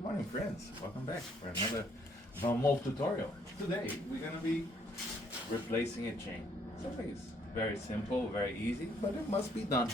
Good morning, friends. Welcome back for another VanMoof tutorial. Today we're going to be replacing a chain. Something is very simple, very easy, but it must be done.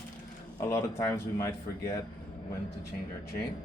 A lot of times we might forget when to change our chain.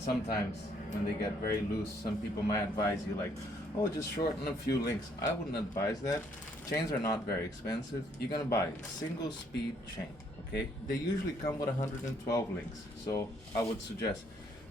Sometimes when they get very loose, some people might advise you like, oh, just shorten a few links. I wouldn't advise that. Chains are not very expensive. You're going to buy a single speed chain. Okay, they usually come with 112 links, so I would suggest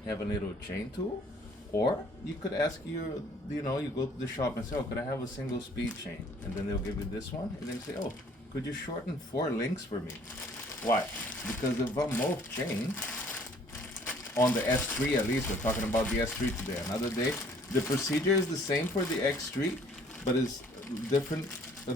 have a little chain tool, or you could ask you go to the shop and say, oh, could I have a single speed chain? And then they'll give you this one, and then say, oh, could you shorten 4 links for me? Why? Because the VanMoof chain on the S3, at least we're talking about the S3 today, another day, the procedure is the same for the X3, but it's different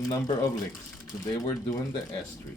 number of links. Today we're doing the S3.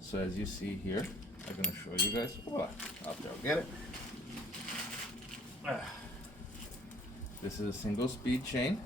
So as you see here, I'm gonna show you guys. Voila, out there, get it. This is a single speed chain.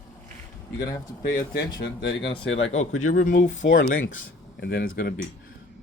You're gonna have to pay attention that you're gonna say like, oh, could you remove 4 links? And then it's gonna be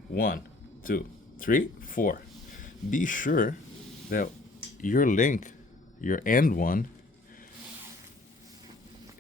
1, 2, 3, 4. Be sure that your link, your end one,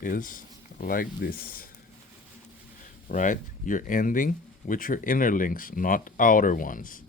is like this, right? You're ending with your inner links, not outer ones,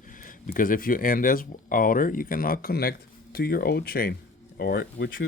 because if you end as outer, you cannot connect to your old chain or with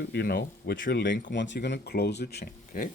with your link once you're gonna close the chain. Okay,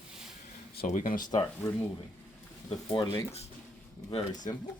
so we're gonna start removing the 4 links. Very simple.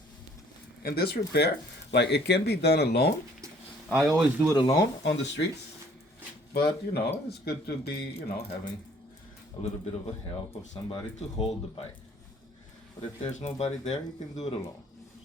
And this repair, like, it can be done alone. I always do it alone on the streets, but it's good to be having a little bit of a help of somebody to hold the bike. But if there's nobody there, you can do it alone.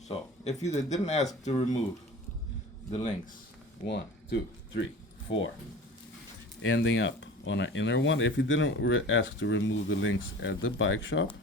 So if you didn't ask to remove the links, 1, 2, 3, 4, ending up on an inner one. If you didn't ask to remove the links at the bike shop,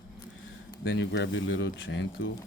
then you grab your little chain tool.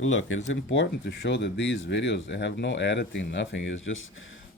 Look, it's important to show that these videos, they have no editing, nothing. It's just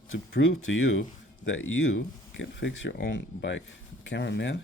to prove to you that you can fix your own bike. Cameraman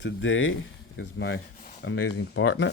today is my amazing partner.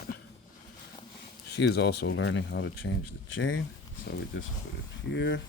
She is also learning how to change the chain, so we just put it here.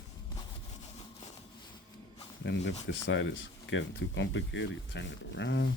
And if this side is getting too complicated, you turn it around.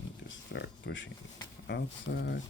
And just start pushing it outside.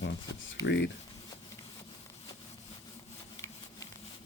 Once it's freed,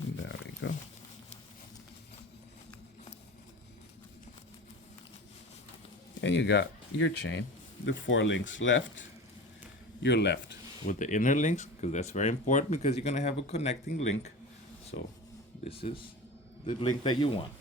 there we go. And you got your chain, the 4 links left. You're left with the inner links, because that's very important, because you're gonna have a connecting link. So this is the link that you want.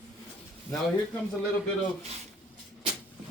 Now here comes a little bit of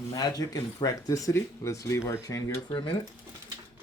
magic and practicity. Let's leave our chain here for a minute.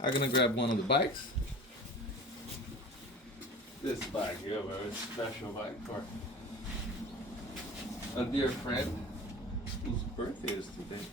I'm gonna grab one of the bikes. This bike here, a very special bike for a dear friend whose birthday is today.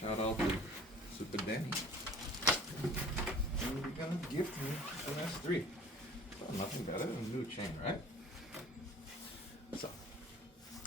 Shout out to Super Danny. And we're gonna gift me an S3. Well, nothing better than a new chain, right? So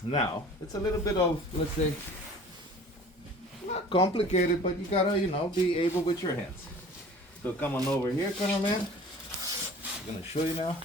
now it's a little bit of, let's say, not complicated, but you gotta be able with your hands. So come on over here, cameraman. I'm gonna show you now.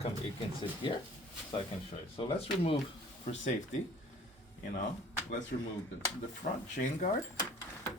Come, you can sit here, so I can show you. So let's remove, for safety, let's remove the front chain guard.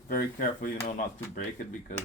Very careful, not to break it, because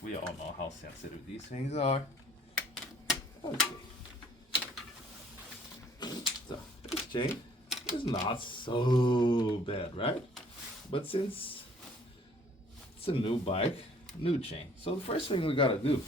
we all know how sensitive these things are. Okay. So this chain is not so bad, right? But since it's a new bike, new chain. So the first thing we gotta do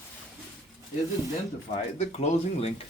is identify the closing link.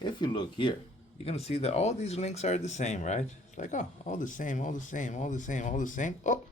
If you look here, you're gonna see that all these links are the same, right? It's like, oh, all the same, all the same, all the same, all the same. Oh,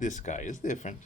this guy is different.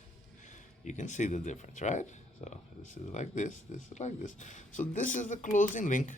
You can see the difference, right? So this is like this is like this. So this is the closing link.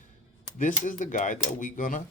This is the guy that we're gonna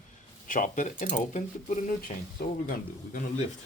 chop it and open to put a new chain. So what we're gonna do, we're gonna lift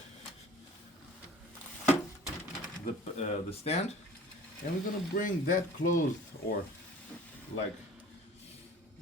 the stand, and we're gonna bring that closed, or like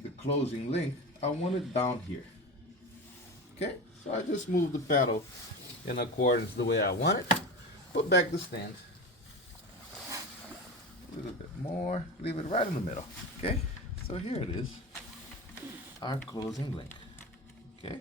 the closing link, I want it down here. Okay, so I just move the paddle in accordance the way I want it. Put back the stand. a little bit more, leave it right in the middle. Okay, so here it is, our closing link. Okay,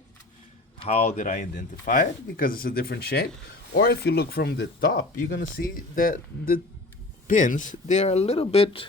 how did I identify it? Because it's a different shape. Or if you look from the top, you're gonna see that the pins, they're a little bit,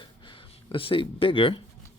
let's say, bigger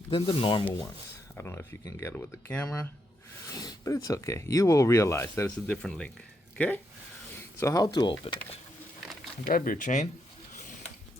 than the normal ones. I don't know if you can get it with the camera, but it's okay. You will realize that it's a different link. Okay, so how to open it? Grab your chain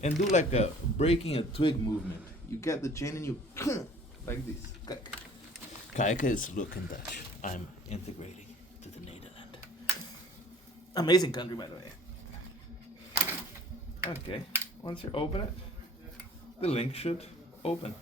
and do like a breaking a twig movement. You get the chain and you like this. Kijken is looking Dutch. I'm integrating to the Nederland. Amazing country, by the way. Okay, once you open it, the link should open.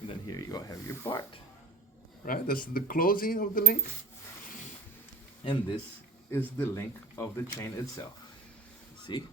And then here you go, have your part. Right, that's the closing of the link. And this is the link of the chain itself. See?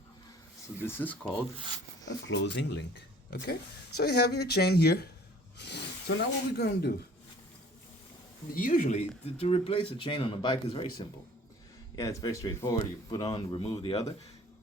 So this is called a closing link. Okay? So you have your chain here. So now what we're going to do? Usually, to replace a chain on a bike is very simple. Yeah, it's very straightforward. You put on, remove the other.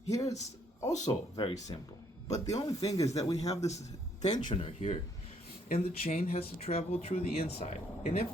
Here it's also very simple. But the only thing is that we have this tensioner here. And the chain has to travel through the inside. And if,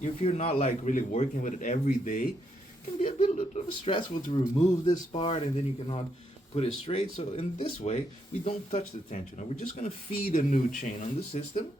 if you're not like really working with it every day, it can be a bit stressful to remove this part and then you cannot put it straight. So in this way, we don't touch the tensioner. We're just gonna feed a new chain on the system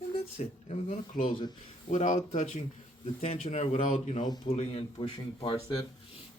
and that's it. And we're gonna close it without touching the tensioner, without, pulling and pushing parts that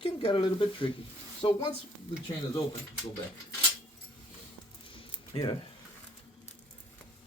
can get a little bit tricky. So once the chain is open, go back. Yeah.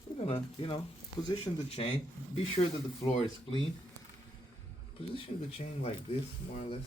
We're gonna, position the chain. Be sure that the floor is clean. Position the chain like this, more or less.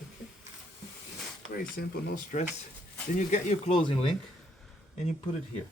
Okay. Very simple, no stress. Then you get your closing link and you put it here.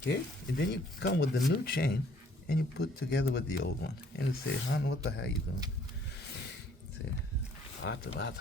Okay? And then you come with the new chain and you put together with the old one. And you say, hon, what the hell are you doing? Say, wata.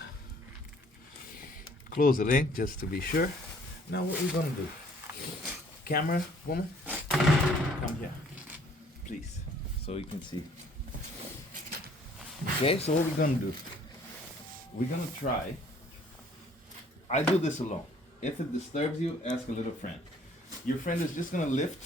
Close the link just to be sure. Now what we're gonna do? Camera woman, come here, please, so you can see. Okay, so what we're gonna do? We're gonna try. I do this alone. If it disturbs you, ask a little friend. Your friend is just gonna lift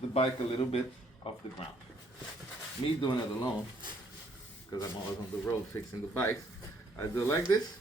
the bike a little bit off the ground. Me doing it alone, because I'm always on the road fixing the bikes, I do like this.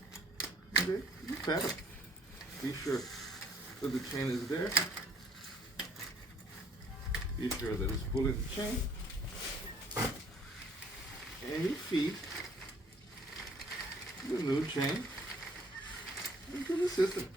Okay, you pedal. Be sure that the chain is there. Be sure that it's pulling the chain. And you feed the new chain into the system.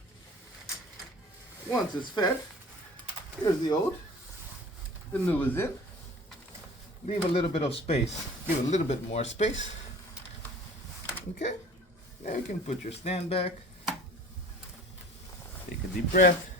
Once it's fed, here's the old, the new is in. Leave a little bit of space, give a little bit more space. Okay, now you can put your stand back. Take a deep breath.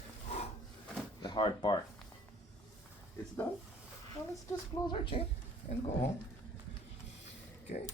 The hard part is done. Now let's just close our chain and go home. Okay.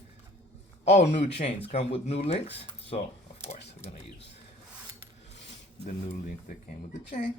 All new chains come with new links, so of course we're gonna use the new link that came with the chain.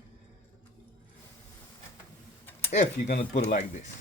If you're gonna put it like this.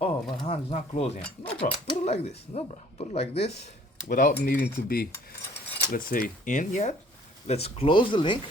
Oh, but hand is not closing. No problem. Put it like this. No problem. Put it like this without needing to be, let's say, in yet. Let's close the link.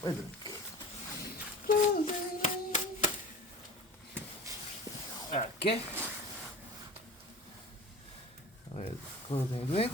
Where is it? Closing link. Okay. Where's the closing link?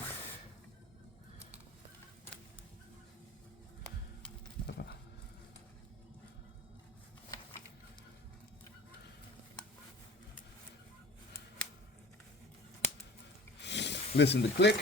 Listen to click.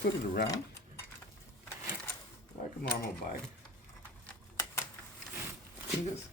Put it around. Like a normal bike. See this?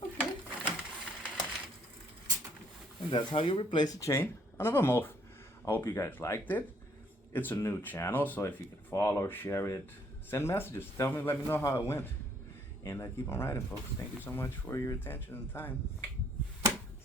Okay. And that's how you replace a chain on a VanMoof. I hope you guys liked it. It's a new channel, so if you can follow, share it, send messages. Let me know how it went. And keep on riding, folks. Thank you so much for your attention and time.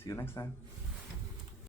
See you next time.